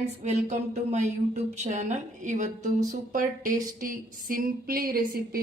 Friends, welcome to my YouTube channel. ಇವತ್ತು super tasty simply recipe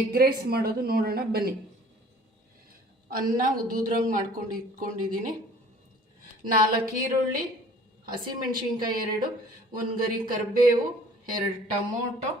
egg rice ಮಾಡೋದು ನೋಡೋಣ ಬನ್ನಿ. ಅನ್ನ ಉದ್ದುದ್ರಾಗ ಮಾಡ್ಕೊಂಡು ಇಟ್ಕೊಂಡಿದ್ದೀನಿ. 4 ಈರುಳ್ಳಿ, ಹಸಿಮೆಣಸಿನ್ಕಾಯಿ 2, 1 ಗರಿ ಕರಿಬೇವು, 2 ಟೊಮೊಟೊ,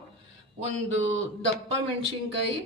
1 ದಪ್ಪ ಮೆಣಸಿನ್ಕಾಯಿ,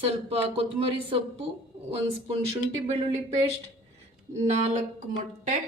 ಸ್ವಲ್ಪ ಕೊತ್ತಂಬರಿ ಸೊಪ್ಪು, 1 ಸ್ಪೂನ್ ಶುಂಠಿ ಬೆಳ್ಳುಳ್ಳಿ ಪೇಸ್ಟ್, 4 ಮೊಟ್ಟೆ,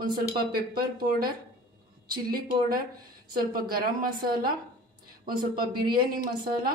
ಒಂದು ಸ್ವಲ್ಪ ಪೆಪ್ಪರ್ ಪೌಡರ್, ಚಿಲ್ಲಿ ಪೌಡರ್, ಸ್ವಲ್ಪ ಗರಂ ಮಸಾಲ, ಒಂದು ಸ್ವಲ್ಪ ಬಿರಿಯಾನಿ ಮಸಾಲ,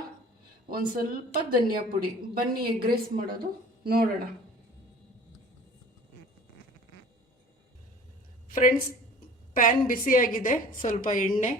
ಒಂದು ಸ್ವಲ್ಪ ಧನಿಯಾ ಪುಡಿ. ಬನ್ನಿ ಎಗ್ ರೈಸ್ ಮಾಡೋದು ನೋಡೋಣ. ಫ್ರೆಂಡ್ಸ್, ಪ್ಯಾನ್ ಬಿಸಿಯಾಗಿದೆ. ಸ್ವಲ್ಪ ಎಣ್ಣೆ,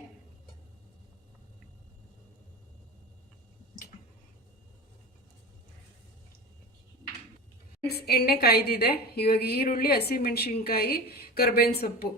ಎಣ್ಣೆ ಕಾಯ್ದಿದೆ. ಇವಾಗ ಈರುಳ್ಳಿ, ಹಸಿಮೆಣಸಿನ್ಕಾಯಿ, ಕರಿಬೇವಿನ ಸೊಪ್ಪು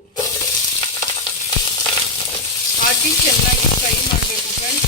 ಹಾಕಿ ಚೆನ್ನಾಗಿ ಫ್ರೈ ಮಾಡಬೇಕು ಫ್ರೆಂಡ್ಸ್.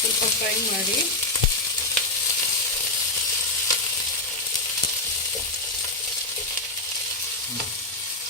ಸ್ವಲ್ಪ ಫ್ರೈ ಮಾಡಿ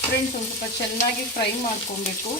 ಫ್ರೆಂಡ್ಸ್, ಒಂದು ಸ್ವಲ್ಪ ಚೆನ್ನಾಗಿ ಫ್ರೈ ಮಾಡ್ಕೊಬೇಕು.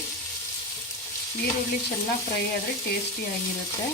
ಈರುಳ್ಳಿ ಚೆನ್ನಾಗಿ ಫ್ರೈ ಆದರೆ ಟೇಸ್ಟಿಯಾಗಿರುತ್ತೆ.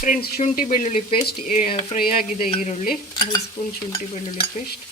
ಫ್ರೆಂಡ್ಸ್, ಶುಂಠಿ ಬೆಳ್ಳುಳ್ಳಿ ಪೇಸ್ಟ್ ಫ್ರೈ ಆಗಿದೆ. ಈರುಳ್ಳಿ 1 ಸ್ಪೂನ್ ಶುಂಠಿ ಬೆಳ್ಳುಳ್ಳಿ ಪೇಸ್ಟ್.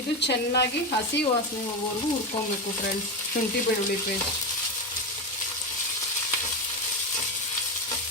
ಇದು ಚೆನ್ನಾಗಿ ಹಸಿ ವಾಸನೆ ಹೋಗೋವರೆಗೂ ಹುರ್ಕೊಬೇಕು ಫ್ರೆಂಡ್ಸ್. ಶುಂಠಿ ಬೆಳ್ಳುಳ್ಳಿ ಪೇಸ್ಟ್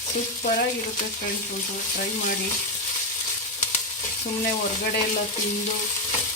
ಸೂಪರಾಗಿರುತ್ತೆ ಫ್ರೆಂಡ್ಸ್. ಒಂದು ಟ್ರೈ ಮಾಡಿ. ಸುಮ್ಮನೆ ಹೊರಗಡೆ ಎಲ್ಲ ತಿಂದು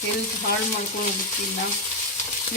ಹೆಲ್ತ್ ಹಾಳು ಮಾಡ್ಕೊಳ್ಳೋದಕ್ಕಿಂತ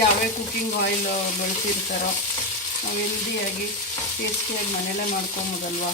ಯಾವೇ ಕುಕ್ಕಿಂಗ್ ಆಯಿಲ್ ಬಳಸಿರ್ತಾರೋ ನಾವು ಹೆಲ್ದಿಯಾಗಿ ಟೇಸ್ಟಿಯಾಗಿ ಮನೆಯಲ್ಲೇ ಮಾಡ್ಕೊಬೋದಲ್ವ.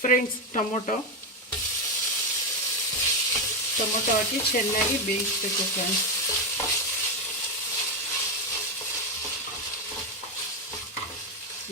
ಫ್ರೆಂಡ್ಸ್, ಟೊಮೊಟೊ ಹಾಕಿ ಚೆನ್ನಾಗಿ ಬೇಯಿಸಬೇಕು ಫ್ರೆಂಡ್ಸ್.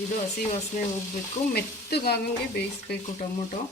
ಇದು ಹಸಿ ವಾಸನೆ ಹೋಗಬೇಕು. ಮೆತ್ತಗಾಗಂಗೆ ಬೇಯಿಸಬೇಕು ಟೊಮೊಟೊ.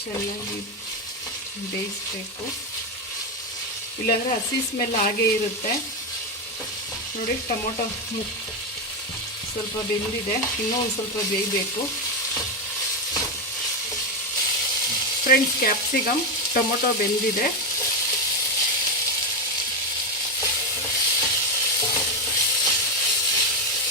ಚೆನ್ನಾಗಿ ಬೇಯಿಸಬೇಕು, ಇಲ್ಲಾಂದರೆ ಹಸಿ ಸ್ಮೆಲ್ ಹಾಗೇ ಇರುತ್ತೆ. ನೋಡಿ, ಟೊಮೊಟೊ ಸ್ವಲ್ಪ ಬೆಂದಿದೆ. ಇನ್ನೂ ಒಂದು ಸ್ವಲ್ಪ ಬೇಯಬೇಕು ಫ್ರೆಂಡ್ಸ್. ಕ್ಯಾಪ್ಸಿಕಮ್, ಟೊಮೊಟೊ ಬೆಂದಿದೆ.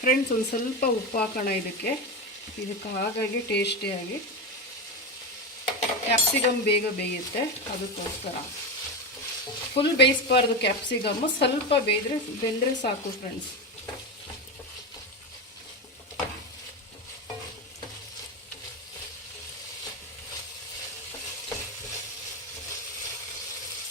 ಫ್ರೆಂಡ್ಸ್, ಒಂದು ಸ್ವಲ್ಪ ಉಪ್ಪು ಹಾಕೋಣ ಇದಕ್ಕೆ ಹಾಗಾಗಿ ಟೇಸ್ಟಿಯಾಗಿ. ಕ್ಯಾಪ್ಸಿಕಮ್ ಬೇಗ ಬೇಯುತ್ತೆ, ಅದಕ್ಕೋಸ್ಕರ. ಫುಲ್ ಬೇಯಿಸಬಾರ್ದು ಕ್ಯಾಪ್ಸಿಕಮ್ಮು, ಸ್ವಲ್ಪ ಬೆಂದರೆ ಸಾಕು ಫ್ರೆಂಡ್ಸ್.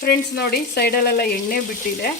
ಫ್ರೆಂಡ್ಸ್, ನೋಡಿ ಸೈಡಲ್ಲೆಲ್ಲ ಎಣ್ಣೆ ಬಿಟ್ಟಿದೆ.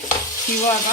ಇವಾಗ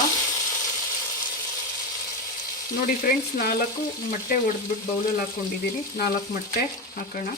ನೋಡಿ ಫ್ರೆಂಡ್ಸ್, 4 ಮೊಟ್ಟೆ ಹೊಡೆದ್ಬಿಟ್ಟು ಬೌಲಲ್ಲಿ ಹಾಕ್ಕೊಂಡಿದ್ದೀನಿ. 4 ಮೊಟ್ಟೆ ಹಾಕೋಣ.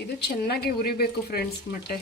ಇದು ಚೆನ್ನಾಗಿ ಉರಿಬೇಕು ಫ್ರೆಂಡ್ಸ್. ಮೊಟ್ಟೆ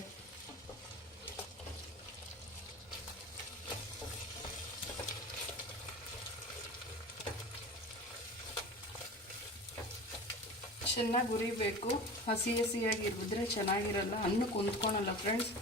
ಚೆನ್ನಾಗಿ ಉರಿಬೇಕು. ಹಸಿಯಾಗಿ ಇರಿದ್ರೆ ಚೆನ್ನಾಗಿರಲ್ಲ, ಅನ್ನಕ್ಕೆ ಹೊಂದ್ಕೊಳಲ್ಲ ಫ್ರೆಂಡ್ಸ್.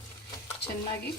ಚೆನ್ನಾಗಿ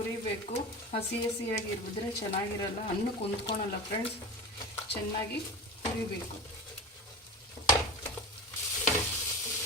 ಉರಿಬೇಕು. ಹಸಿಯಾಗಿ ಇರಿದ್ರೆ ಚೆನ್ನಾಗಿರಲ್ಲ, ಅನ್ನಕ್ಕೆ ಹೊಂದ್ಕೊಳಲ್ಲ ಫ್ರೆಂಡ್ಸ್. ಚೆನ್ನಾಗಿ ಉರಿಬೇಕು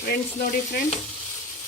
ಫ್ರೆಂಡ್ಸ್. ನೋಡಿ ಫ್ರೆಂಡ್ಸ್,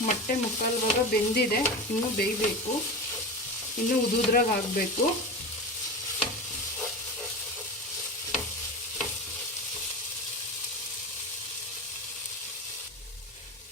ಮೊಟ್ಟೆ ಮುಕ್ಕಾಲು ಭಾಗ ಬೆಂದಿದೆ. ಇನ್ನೂ ಬೇಯಬೇಕು, ಇನ್ನೂ ಉದುದ್ರಾಗ ಆಗಬೇಕು.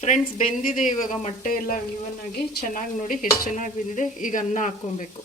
ಫ್ರೆಂಡ್ಸ್, ಬೆಂದಿದೆ. ಇವಾಗ ಮೊಟ್ಟೆ ಎಲ್ಲ ಈವನ್ ಆಗಿ ಚೆನ್ನಾಗಿ ನೋಡಿ ಎಷ್ಟು ಚೆನ್ನಾಗಿ ಬೆಂದಿದೆ. ಈಗ ಅನ್ನ ಹಾಕ್ಕೊಬೇಕು.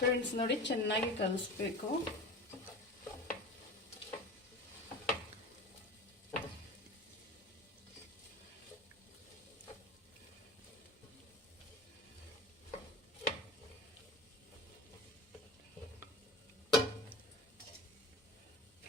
ಫ್ರೆಂಡ್ಸ್, ನೋಡಿ ಚೆನ್ನಾಗಿ ಕಲಿಸ್ಬೇಕು.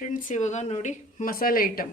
ಫ್ರೆಂಡ್ಸ್, ಇವಾಗ ನೋಡಿ ಮಸಾಲೆ ಐಟಮ್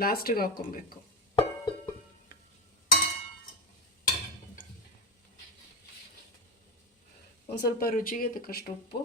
ಲಾಸ್ಟಿಗೆ ಹಾಕ್ಕೊಬೇಕು. ಒಂದು ಸ್ವಲ್ಪ ರುಚಿಗೆ ತಕ್ಕಷ್ಟು ಉಪ್ಪು,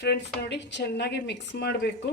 ಫ್ರೆಂಡ್ಸ್ ನೋಡಿ ಚೆನ್ನಾಗಿ ಮಿಕ್ಸ್ ಮಾಡಬೇಕು.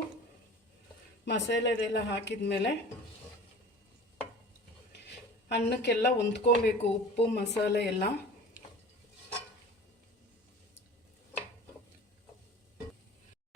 ಮಸಾಲೆದೆಲ್ಲ ಹಾಕಿದ್ಮೇಲೆ ಅನ್ನಕ್ಕೆಲ್ಲ ಹೊಂದ್ಕೋಬೇಕು, ಉಪ್ಪು ಮಸಾಲೆ ಎಲ್ಲ.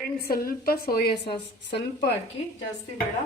ಫ್ರೆಂಡ್ಸ್, ಸ್ವಲ್ಪ ಸೋಯಾ ಸಾಸ್ ಸ್ವಲ್ಪ ಹಾಕಿ, ಜಾಸ್ತಿ ಬೇಡ.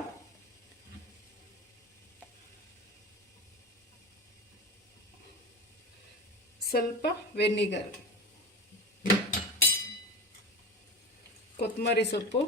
ಸ್ವಲ್ಪ ವೆನಿಗರ್, ಕೊತ್ತಂಬರಿ ಸೊಪ್ಪು,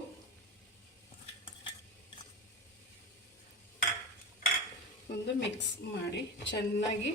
ಒಂದು ಮಿಕ್ಸ್ ಮಾಡಿ ಚೆನ್ನಾಗಿ.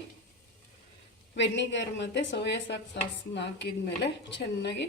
ವೆನಿಗರ್ ಮತ್ತು ಸೋಯಾ ಸಾಸ್ ಹಾಕಿದ ಮೇಲೆ ಚೆನ್ನಾಗಿ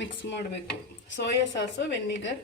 ಮಿಕ್ಸ್ ಮಾಡಬೇಕು. ಸೋಯಾ ಸಾಸು ವೆನಿಗರ್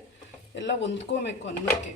ಎಲ್ಲ ಹೊಂದ್ಕೋಬೇಕು ಅನ್ನಕ್ಕೆ.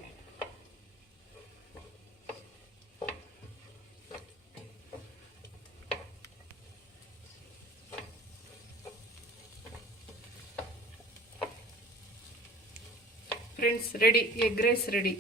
Friends, ready, egg rice ready.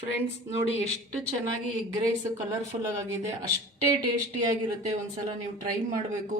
Friends ನೋಡಿ ಎಷ್ಟು ಚೆನ್ನಾಗಿ ಎಗ್ ರೈಸ್ ಕಲರ್ಫುಲ್ ಆಗಿದೆ, ಅಷ್ಟೇ ಟೇಸ್ಟಿಯಾಗಿರುತ್ತೆ. ಒಂದ್ಸಲ ನೀವು ಟ್ರೈ ಮಾಡಬೇಕು.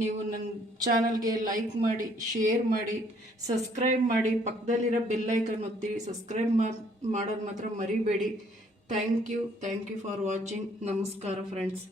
ನೀವು ನನ್ನ ಚಾನಲ್ಗೆ ಲೈಕ್ ಮಾಡಿ, ಶೇರ್ ಮಾಡಿ, ಸಬ್ಸ್ಕ್ರೈಬ್ ಮಾಡಿ, ಪಕ್ಕದಲ್ಲಿರೋ ಬೆಲ್ ಐಕನ್ ಒತ್ತಿ. ಸಬ್ಸ್ಕ್ರೈಬ್ ಮಾಡೋದು ಮಾತ್ರ ಮರಿಬೇಡಿ. Thank you for watching. ನಮಸ್ಕಾರ ಫ್ರೆಂಡ್ಸ್.